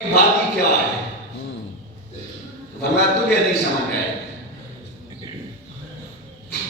بات کیا ہے؟ فرمایا تجھے نہیں سمجھ آئے.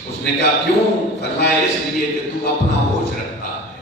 اس نے کہا کیوں؟ فرمایا اس لیے کہ تو اپنا ہوش رکھتا ہے،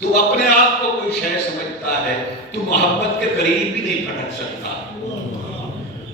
تو اپنے آپ کو کوئی شے سمجھتا ہے، تو محبت کے قریب بھی نہیں پھٹک سکتا.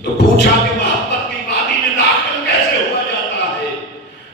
تو پوچھا کہ محبت کی وادی میں داخل کیسے ہوا جاتا ہے،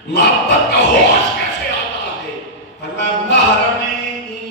محبت کا ہوش کیسے آتا ہے؟ فرمایا محرمِ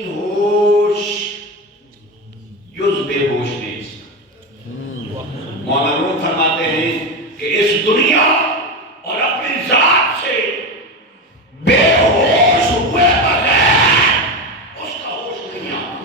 ہوش یز بے ہوش نہیں. مولانا روم فرماتے ہیں کہ اس دنیا اور اپنی ذات سے بے ہوش ہوئے بغیر اس کا ہوش نہیں آتا.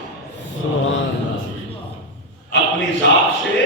اپنی ذات سے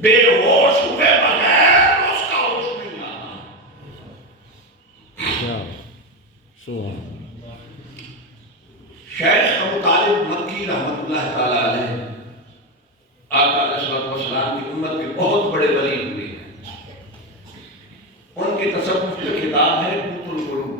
بے ہوش ہوئے بغیر اس کا ہوش نہیں آتا. شیخ ابو طالب مکی رحمت اللہ تعالی علیہ آقا علیہ السلام کی امت کے بہت بڑے ولی ہوئے ہیں. ان کی تصوف کی کتاب ہے قوت القلوب.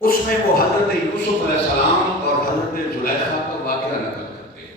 اس میں وہ حضرت یوسف علیہ السلام اور حضرت زلیخا کا واقعہ نقل کرتے ہیں.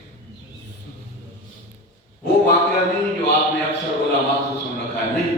وہ واقعہ نہیں جو آپ نے اکثر علماء سے سن رکھا ہے، نہیں،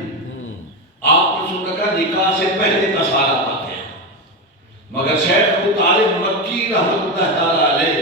آپ نے سن رکھا نکاح سے پہلے کا سارا واقعہ. مگر شیخ ابو طالب مکی رحمت اللہ تعالی علیہ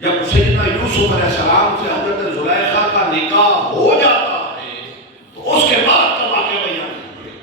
جب سیدنا یوسف علیہ السلام سے حضرت زلیخا کا نکاح ہو جاتا ہے تو اس کے بعد کا واقعہ بیان کرتے ہیں.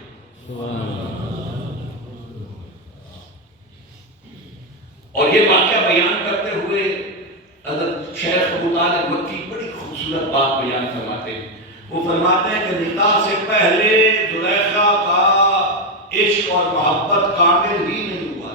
اور یہ واقعہ بیان کرتے ہوئے حضرت شیخ ابو طالب مکی بڑی خوبصورت بات بیان فرماتے ہیں. وہ فرماتے ہیں کہ نکاح سے پہلے زلیخا کا عشق اور محبت کامل ہی نہیں ہوا.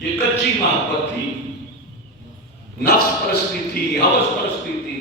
یہ کچی محبت تھی، نفس پرستی تھی، ہوس پرستی تھی.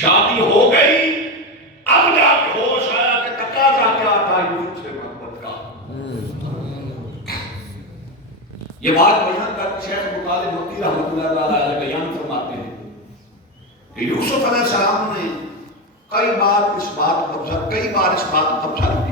شادی ہو گئی، اب جا کے ہوش آیا کہ تقاضا کیا تھا یوسف سے محبت کا. یہ بات بیان کرتے شیخ ابو طالب مکی رحمۃ اللہ تعالی علیہ بیان فرماتے ہیں کہ یوسف علیہ السلام نے کئی بار اس بات کو ابصر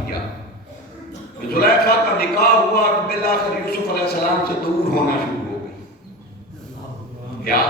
کیا. زلیخا کا نکاح ہوا تو بالآخر یوسف علیہ السلام سے دور ہونا شروع ہو گئی. کیا؟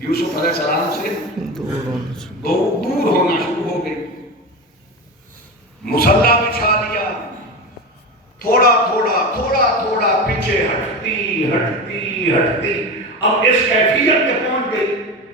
یوسف علیہ السلام سے دور ہونا شروع ہو گئی. مصلی بچھا لیا، تھوڑا تھوڑا پیچھے ہٹتی. اب اس کیفیت میں پہنچ گئی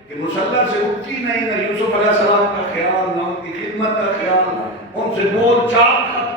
کہ مصلی سے اٹھتی نہیں، نہ یوسف علیہ السلام کا خیال، نہ ان کی خدمت کا خیال، ان سے بول چال ختم.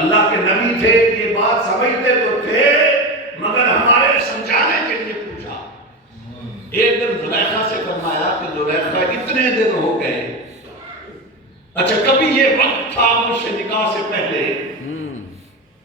اللہ کے نبی تھے، یہ بات سمجھتے تو تھے مگر ہمارے سمجھانے کے لیے پوچھا. ایک دن زلیخا سے فرمایا کہ زلیخا اتنے دن ہو گئے، اچھا کبھی یہ وقت تھا مجھ سے نکاح سے پہلے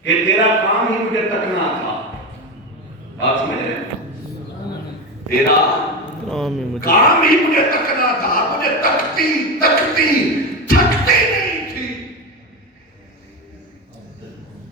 کہ تیرا کام ہی مجھے تکنا تھا. بات سمجھ رہے ہیں؟ تیرا کام ہی مجھے تکنا تھا، مجھے تکتی نہیں تھی.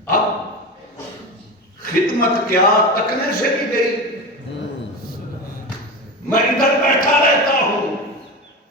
اب خدمت کیا تکنے سے بھی گئی. میں ادھر بیٹھا رہتا ہوں،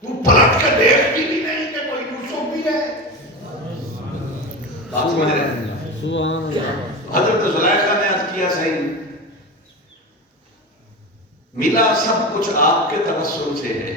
تو پلٹ کے دیکھتی بھی نہیں کہ کوئی یوسف بھی ہے. بات سمجھ رہے ہیں؟ حضرت زلیخا نے عرض کیا صحیح، ملا سب کچھ آپ کے توسل سے ہے،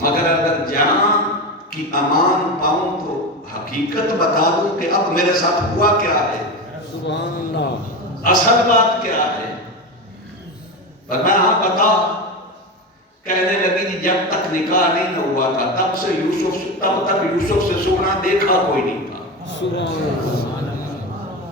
مگر اگر جان کی امان پاؤں تو حقیقت بتا دوں کہ اب میرے ساتھ ہوا کیا ہے، اصل بات کیا ہے. پر میں ہاں بتا. کہنے لگی جی جب تک نکاح نہیں ہوا تھا تب تک یوسف سے سونا دیکھا کوئی نہیں تھا.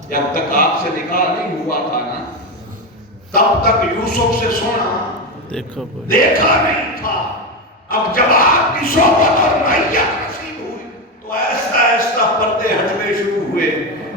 جب تک آپ سے نکاح نہیں ہوا تھا نا تب تک یوسف سے سونا دیکھا نہیں تھا. اب جب آپ کی صحبت اور معیت نصیب ہوئی تو ایسا پردے ہٹنے شروع ہوئے.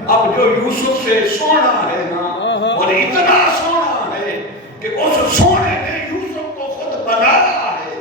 اب جو یوسف سے سونا ہے نا، اور اتنا سونا ہے کہ اس سونے نے یوسف کو خود بنایا ہے.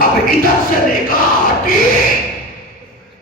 اب ادھر سے نکاح ہٹی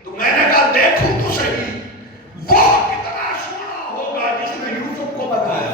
تو میں نے کہا دیکھوں تو صحیح وہ کتنا سونا ہوگا جس نے یوسف کو بنایا.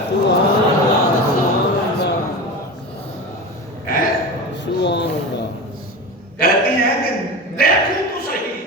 کہتی ہیں کہ دیکھوں تو صحیح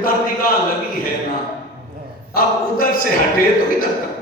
ادھر نگاہ لگی ہے نا، اب ادھر سے ہٹے تو ادھر تک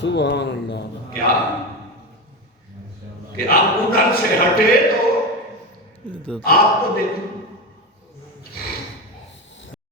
سبحان اللہ، کیا کہ اب ادھر سے ہٹے تو آپ کو دیکھیں